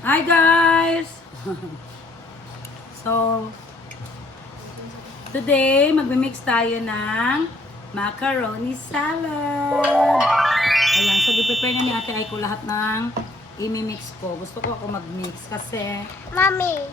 Hi guys! So, today magmimix tayo ng macaroni salad. Ayan, so di-prepare na ni Ate Aiko lahat ng imimix ko. Gusto ko ako mag-mix kasi Mommy,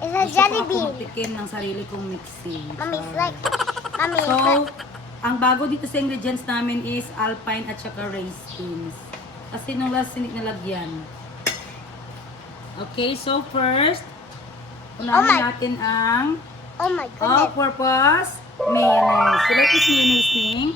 it's a gusto jelly ko ako bean. magtikim ng sarili kong mixing. Mommy, it's like, mommy, it's So, like, ang bago dito sa ingredients namin is alpine at saka raisins. Kasi nung last hindi nalagyan. Okay, so first, unahin natin ang oh my goodness. all-purpose mayonnaise. So, like this mayonnaise ning.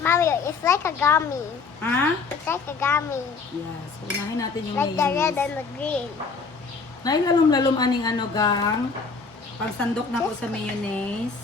Mommy, it's like a gummy. Ha? It's like a gummy. Yes, so unahin natin yung Like the red mayonnaise. and the green. Nailalom-lalom aning ano gang. Pangsandok na ko sa mayonnaise.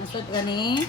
Nasod gani.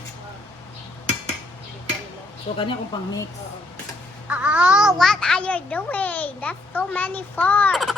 So, kanya akong pang-mix. Oh, what are you doing? That's so many forks.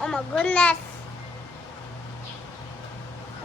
Oh my goodness.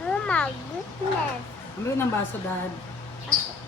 Oh my goodness. Ambil ng baso, Dad.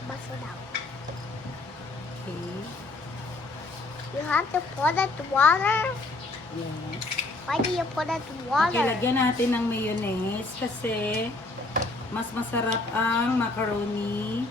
Baso daw. Okay. You have to pour that water? Yes. Why do you pour that Okay, water? lagyan natin ng mayonnaise kasi mas masarap ang macaroni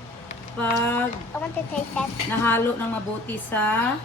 pag I want to taste that. nahalo ng mabuti sa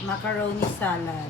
macaroni salad.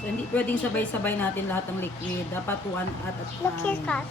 So, hindi pwedeng sabay-sabay natin lahat ng liquid. Dapat one at a Look here, time. Kat.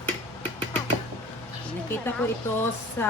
Nakita ko ito sa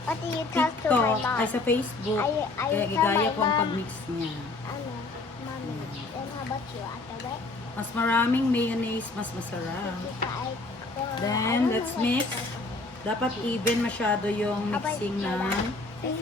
What do you tell to my TikTok, mom? ay sa Facebook. Ay, Kaya tell gigaya my ko ang mom. pag-mix niya. Ano, mommy. Then how about you, Ate Wet? Mas maraming mayonnaise, mas masarap. Then, let's mix. Dapat even masyado yung mixing ng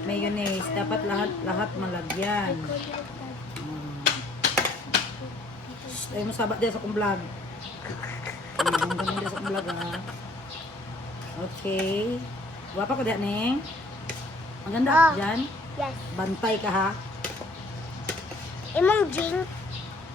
mayonnaise. Dapat lahat malagyan. Shh, ayaw mo sabat din sa akong vlog. Ayaw mo din sa akong vlog, ha. Okay. Wapa ko dyan, Neng. Ang ganda Oh. dyan. Yes. Bantay ka, ha. Imong drink.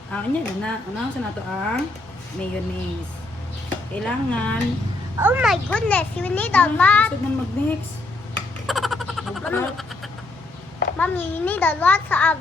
Anya na. Ano sa nato ang mayonnaise. Kailangan Oh my goodness, you need a lot. Gusto man mag-mix. Mommy, mommy, you need a lot of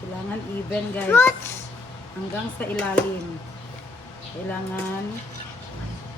Kailangan even, guys. fruits. Hanggang sa ilalim. Kailangan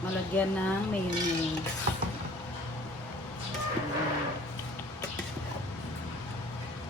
malagyan ng mayonnaise.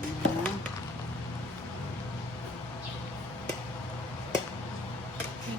Ayan.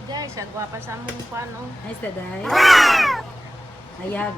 Guys, agwapa sa mong paano. Nice, daday. Hayag.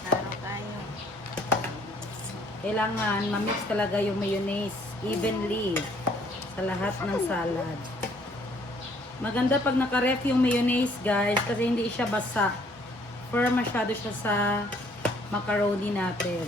Taro tayo. Kailangan ma-mix talaga yung mayonnaise evenly sa lahat ng salad. Maganda pag naka-ref yung mayonnaise, guys, kasi hindi siya basa. Firm masyado siya sa macaroni natin.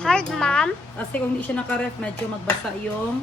Hard, Mom. Kasi kung hindi siya naka-ref, medyo magbasa yung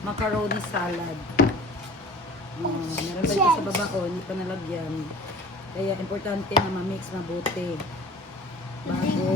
macaroni salad. Meron ba ito sa baba ko? Hindi pa nalagyan. Kaya importante na ma-mix mabuti bago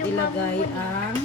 ilagay ang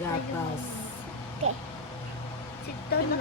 gatas. Okay. Sito na.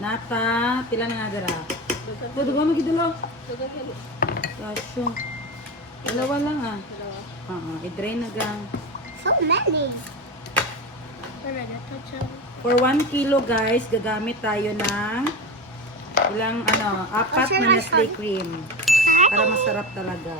Nata, pila na nadara. Dugo mo gidulo. Kasyo. Dalawa lang ah. I-drain na gang. So many. For 1 kilo guys, gagamit tayo ng ilang 4 na Nestle cream. Para masarap talaga.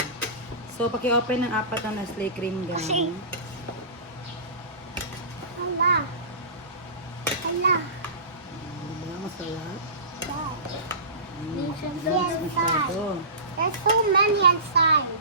So, paki-open ng 4 na Nestle cream gang. Hala. Hala. Diba masarap? Wow. Mix masyado. There's so many inside.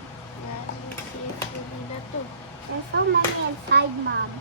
There's so many inside, Mom.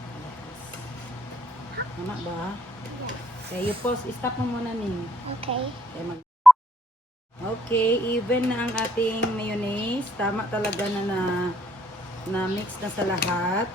Tama ba? Okay, you pause. Stop mo muna ning. Okay. Okay, even na ang ating mayonnaise. Tama talaga na mix na sa lahat.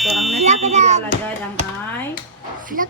So, ang next natin ilalagay ang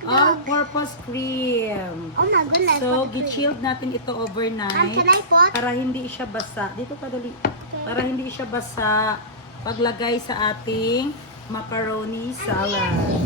all-purpose cream. Oh my goodness. So, what a pretty. gi-chilled natin ito overnight Can I put? para hindi siya basa. Dito ka dali. Para hindi siya basa paglagay sa ating macaroni salad.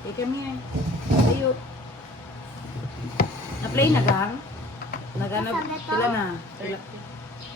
Okay, come here. Tayo. Na-play na gang? Naganap. Sila na. Sila.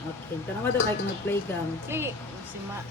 Okay, tanawa daw kayo kung mag-play gang. Play. Si Ma.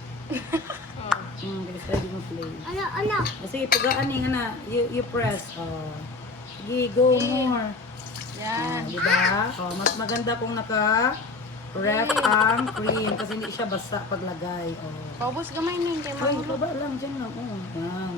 Guys, ready mo play. Ano? Sige, pugaan nga na. You press. Sige, go more. Yan. Diba? Mas maganda kung naka-ref ang cream kasi hindi siya basa paglagay. Paubos gamay ning kay Ay, Mamulo. baba lang. Diyan lang. Yan.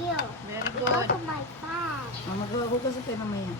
You. Very Go good. to my fan. Magawa kasi tayo mamaya.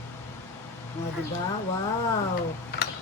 Diba? Wow.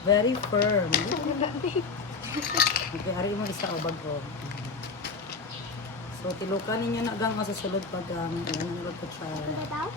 Very firm. Okay, ari mo isa o bago. So, tilukan ninyo na gang masasulod pag ano nyo kutsara. Ano daw?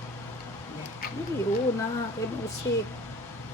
Hindi, na. Kaya mo usik.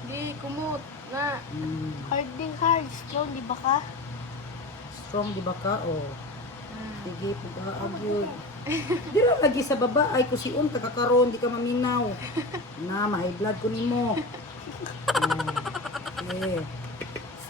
Di kumot na. Hard din hard. Strong, di ba ka? Strong, di ba ka? Sige, pag-aag yun. Di ra lagi sa baba. Ay, kusiun, kakakaroon, di ka maminaw. May blood ko nimo. Okay.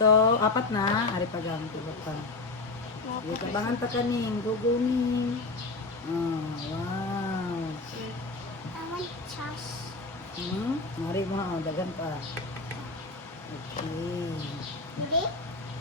So, 4 na. Ari pa gang, tiba pa. Sige, kabangan ta kaning. Go, go ning. Wow. I want chas. Mari mo, dagan pa. Okay. Hindi?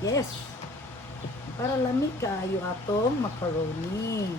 Yes. Para lamig kaayo atong macaroni.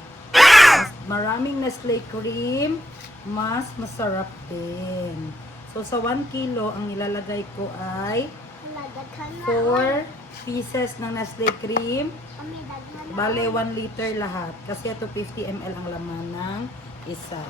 Maraming Nestle cream, mas masarap din. So sa 1 kilo, ang nilalagay ko ay Wala, daghan na. 4 pieces ng Nestle cream. Kami, daghan na. Bale, 1 liter lahat. Kasi ito 50 ml ang laman ng isa.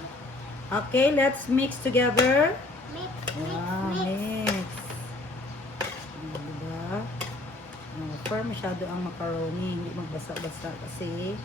Okay, let's mix together. Mix. Mix. Diba? Firm masyado ang macaroni. Hindi magbasa-basa kasi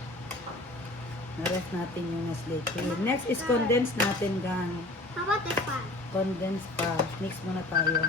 na-ref natin yung Nestle cream. Next is condense natin, gang. How about this one? Condense pa. Mix muna tayo.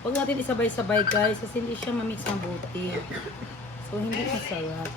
Huwag natin isabay-sabay, guys, kasi hindi siya mamix mabuti. So, hindi masarap.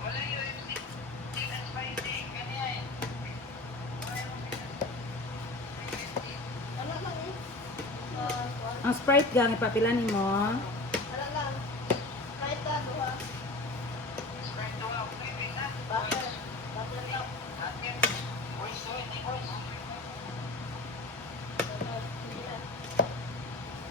Ang Sprite, gang, ipapilanin mo.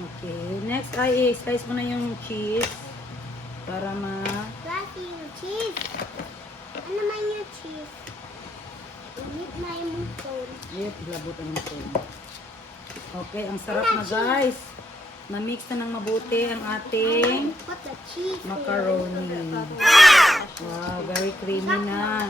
Okay. Next ay slice mo na yung cheese para Grabe yung cheese. Ano naman yung cheese? Ulit na yung phone. Ayun, ilabutan ng phone. Okay, ang sarap na, guys. Na-mix na ng mabuti ang ating Put the cheese macaroni. Wow, very creamy na.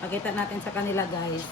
Pakita natin sa kanila, guys.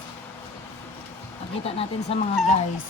Pakita natin sa mga guys.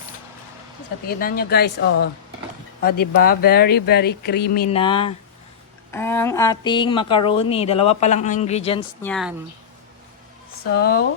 Sa tingnan nyo, guys, O, diba? Very, very creamy na ang ating macaroni. 2 pa lang ang ingredients niyan. So,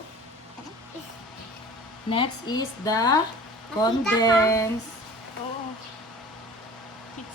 next is the condense. Oo.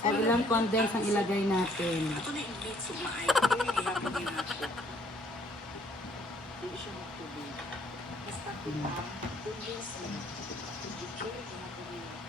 So, ilang condense ang ilagay natin?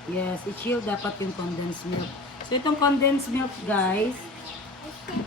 Yes, i-chill dapat yung condensed milk. So, itong condensed milk, guys,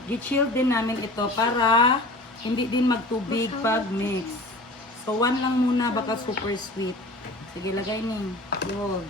i-chill din namin ito para hindi din magtubig pag mix. So, 1 lang muna, baka super sweet. Sige, lagay ning. Yun.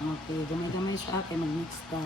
Okay, gamay-gamay sa akin, mag-mix ka.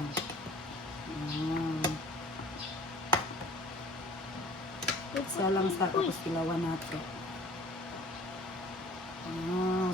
Isa lang sa tapos kilawan natin.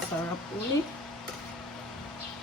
Sarap ulit.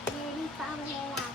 Very pamela.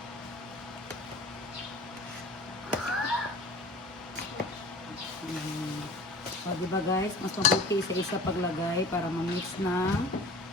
Diba guys, mas mabuti isa-isa paglagay para ma-mix na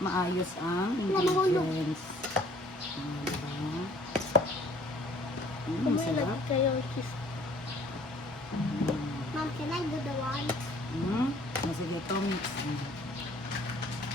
maayos ang ingredients. Diba? Masarap. kayo cheese. Mom, can I do the one? Sige, ito mix.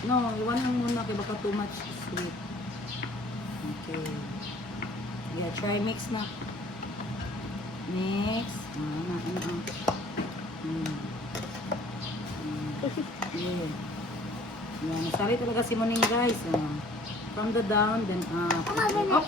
No, iwan lang muna kaya baka too much sweet. Okay. Yeah, try mix na. Mix. Yeah. Yan, nasari talaga si Moning guys. From the down, then up. Oh!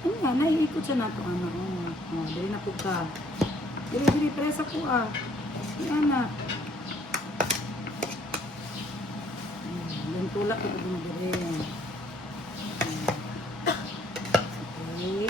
Ano nga, naiikot siya na ito. Dali na po ka. Dili, presa ko Yan na. Then tulak ito din na dali. Okay.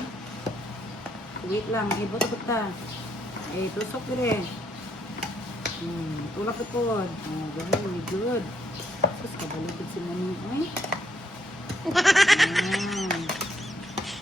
Wait lang, ibot-ibot ta. Tusok dire. Tulak ipod. Very good. Sus, kabalikid si Mami. Ay.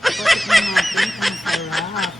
Ipot na natin kung sarap.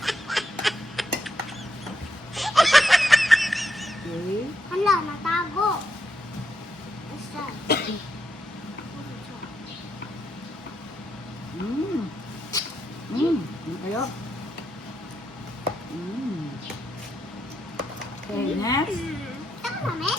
Okay. Hala, natago. Asa? Ayo. Okay, next. Tama, me.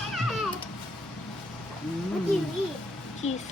What do you eat? Cheese.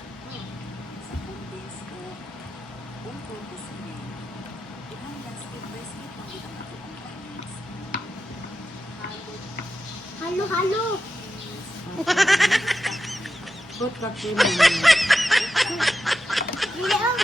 Halo, halo. Fruit cocktail. Hindi, oh.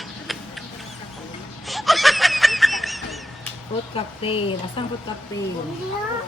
Fruit cocktail. Asang fruit cocktail? Hindi, oh.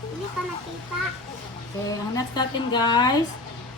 Hindi ka nakita. Okay, ang next natin guys,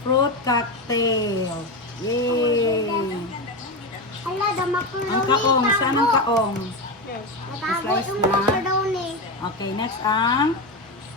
fruit cocktail. Yay! Hala, the macaroni. Ang kaong, saan ang kaong? Natago Slice yung na. macaroni. Okay, next ang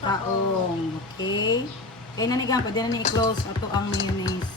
kaong. Okay. Okay, nanigang, pwede na ni-close ato ang mayonnaise.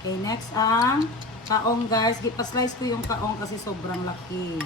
Okay, next ang kaong guys. Gipa-slice ko yung kaong kasi sobrang laki.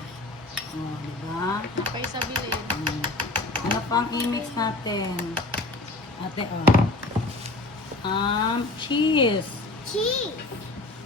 Oh, diba? Napay sa bilin. Ano pang i-mix natin? Ate, cheese. Cheese.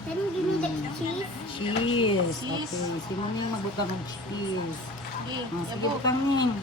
Can you give me the cheese? Cheese. Cheese. Okay, si Mami magbutang ng cheese. Sige, Sige, yabo. butang ning.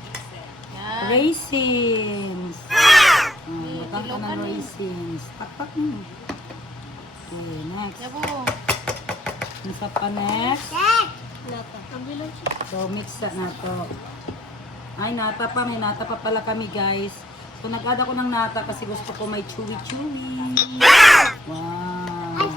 Yan. Raisins. Butang ka ng Ilokan eh. raisins. Taktak mo. Okay, next. Yabo. Isa pa next. Dad. Ang bilog siya. So, mix na to. Ay, nata pa. May nata pa pala kami, guys. So, nag-add ako ng nata kasi gusto ko may chewy-chewy. Wow.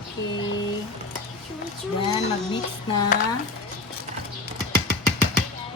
Okay. Chewy, Then, mag-mix na.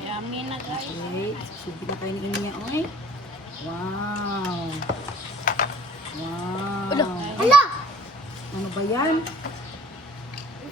Yummy na guys. Okay. Sige na kayo ni niya. Oy. Wow. Wow. Hala! Ano ba yan?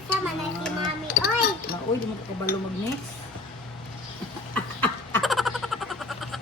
Sama na si Mami. Oy! Uy, di mo ko kabalo mag-mix.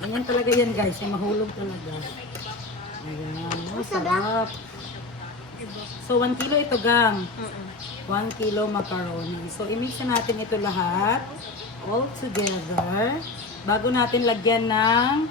Ganyan talaga yan guys. Yung mahulog talaga. Ayan. Oh, sarap. So, 1 kilo ito gang. 1 kilo macaroni. So, i-mix na natin ito lahat. All together. Bago natin lagyan ng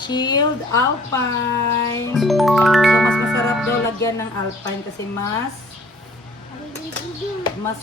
chilled alpine. So, mas masarap daw lagyan ng alpine kasi mas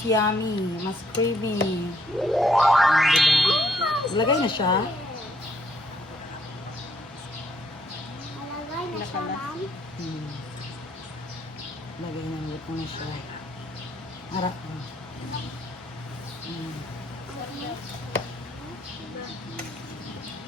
yummy, mas creamy. Diba? Lagay na siya. Alagay na siya, Ma'am. Lagay na ulit na siya. Harap mo.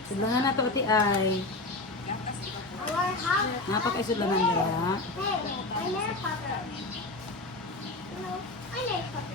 Sudlangan na to, ati ay. Our house. Napaka-isudlangan nila. Hey, I never papa. No, I never papa.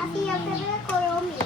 Ate, yung favorite ko, Romy.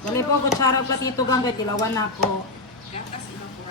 Dali po, kutsara o platito gang, kaya tilawan na ako.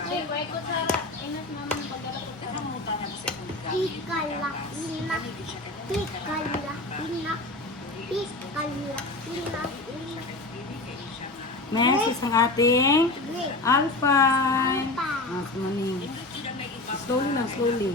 Ay, why ko Sara? Inas naman pagdala ko sa Pikala, inak. Pikala, inak. Pikala, inak. Next is ang ating Great. alpine. Sumaning. Slowly lang, slowly.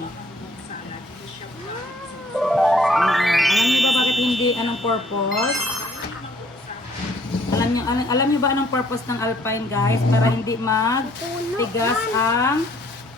Alam niyo ba bakit hindi? Anong purpose? Alam niyo ba anong purpose ng alpine, guys? Para hindi magtigas ang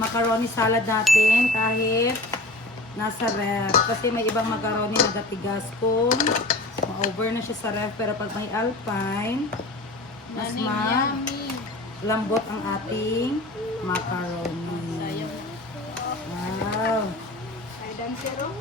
macaroni salad natin kahit nasa ref. Kasi may ibang macaroni na gatigas kung ma-over na siya sa ref. Pero pag may alpine, mas yummy. lambot ang ating macaroni. Wow. Ay, dansero?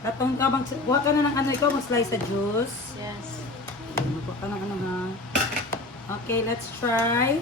Katong ka, kuha ka na ng ano, ikaw mag-slice sa juice. Yes. Kuha ka ng ano ha. Okay, let's try.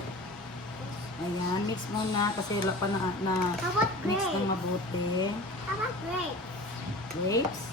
Ayan, mix muna kasi wala pa na How about mix grape? ng mabuti. How about grape? Grapes.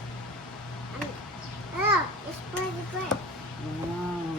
It's for the grape. Wow.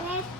Grape.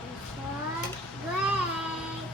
It's for grape.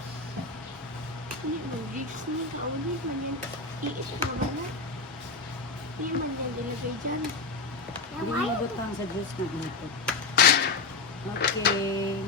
Hindi man, gigs niya. Kauli man yan. Iit at magana. Hindi man yan dilagay dyan. Hindi mo mabutang sa juice na ito. Okay.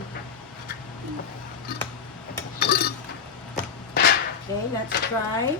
Okay, let's try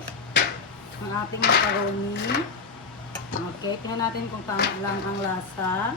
ang ating macaroni. Okay, tingnan natin kung tama lang ang lasa.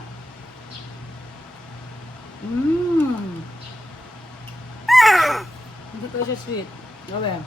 Hindi ko siya sweet. Gawin.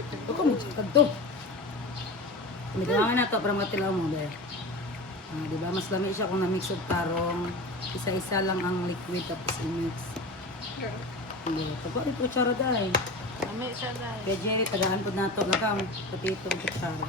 Ito mo siya to. Kumagawa na to para matilaw mo, be. Diba? Mas lami siya kung na-mix og tarong. Isa-isa lang ang liquid tapos i-mix. Hindi. Pagko ito kutsara dahil. Kami siya dahil. Kaya Jerry, tagaan po na ito. Lagam. Potato ang kutsara.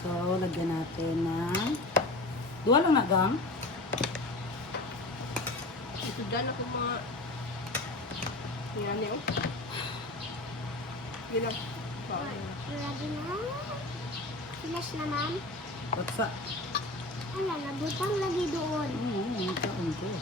So, lagyan natin ng... Duwa lang na, gang. Ito dyan ako mga... Yan yun. Gilang. Ready na. Finish naman. Patsa. Ala, nabutang lagi doon. Ang taon ko.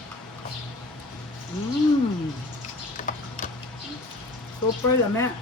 Super lami.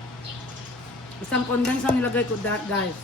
Isang condense ang nilagay ko, guys.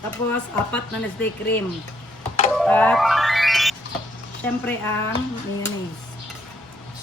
Tapos, 4 na Nestle cream. At, syempre, ang mayonnaise.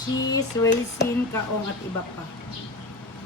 Cheese, raisin, kaong, at iba pa.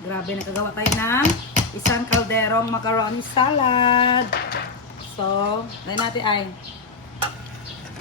Grabe, nakagawa tayo ng isang kalderong macaroni salad. So, tayo natin ay.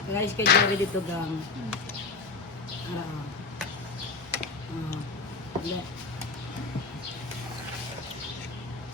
Guys, kay Jerry dito, gang.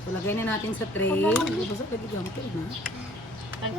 So, lagay na natin sa tray. Basta lagi gang, okay na.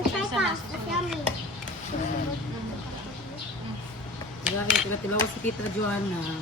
Try fast. It's yummy. Kaya tilawas si Tita Joanna.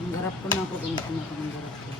Ang garap ko na ako kung ang garap ko.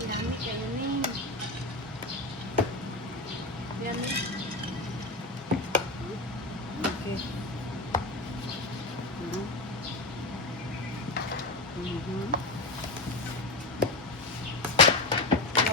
Yummy kayo ni. Yummy. Okay. Gawa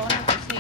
na ko si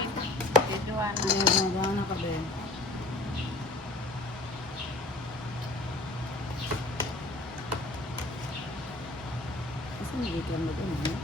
Joanna. Gumagawa na ka, be. Kasi nagigit lang mag-ano, no?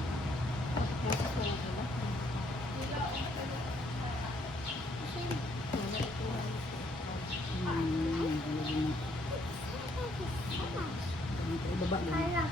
Ibaba na. Ala.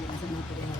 Asa na ito rin.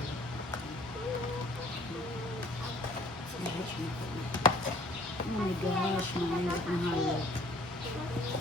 Oh my gosh, mahirap ang halo.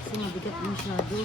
Kasi mabigat masyado.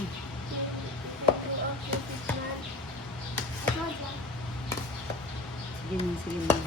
Sige na, sige na.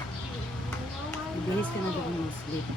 Ibihis ka na doon ng sleep.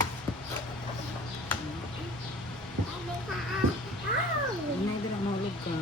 Ano na ito na mahulog ka?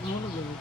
Mahulog ulit.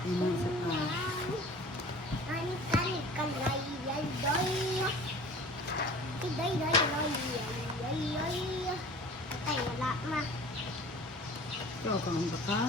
Ano na isa pa? Ay, wala ma. Ikaw, kaunta ka?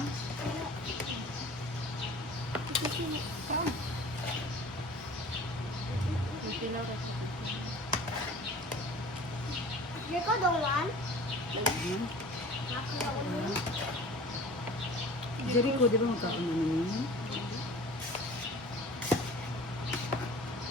Ikaw dong one? Hmm? Ako dong. Jericho, di ba magkakaon na naman?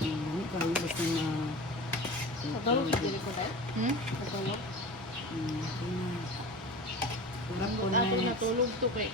Hindi kayo basta na... Patulog si Jericho tayo? Patulog? Kurang po Ako next. natulog to kay.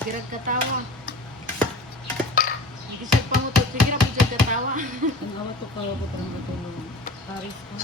Sigirag katawa. Hindi siya pangutot. Sigirag po siya katawa. Ang awa to ka, parang katulong. Paris ko.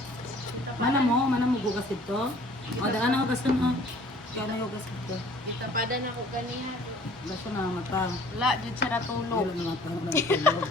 Mana mo gugas ito? O, daan na hugas na. Kaya na hugas ito. Itapadan ako kaniya. Gaso na mata. La, dyan siya natulog. Wala na mata. Wala na tulog.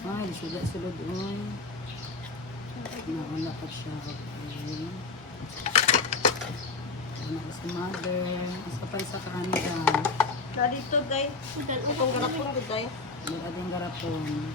Ay, sulod. Uy. Wala pa siya. Okay. Ano ko si mother. Asa pa isa ka kanila. Dito, day. Itong garapon ko, day. Wala din garapon.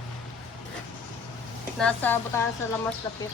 Nasa butahan sa lamas lapit.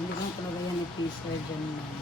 Hindi lang talaga yan i-freezer dyan lang.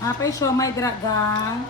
Apay siomay draga.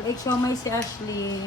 Like siomay si Ashley.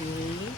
Okay.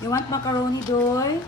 You want macaroni, Doy?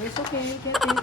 It's okay. Get it.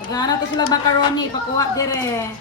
Pagana to sila macaroni. Pakuha dire.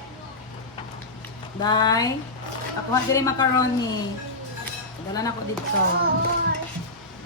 Day. Pakuha dire macaroni. Dala na ko dito.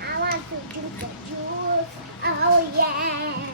I want to drink the juice. Oh yeah.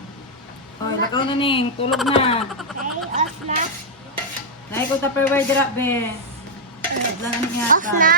Hoy, lakaw na ning. Tulog na. Okay, off na. Nay ko tupperware dira be. Lang ano Off yata. na.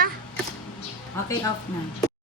Okay, off na.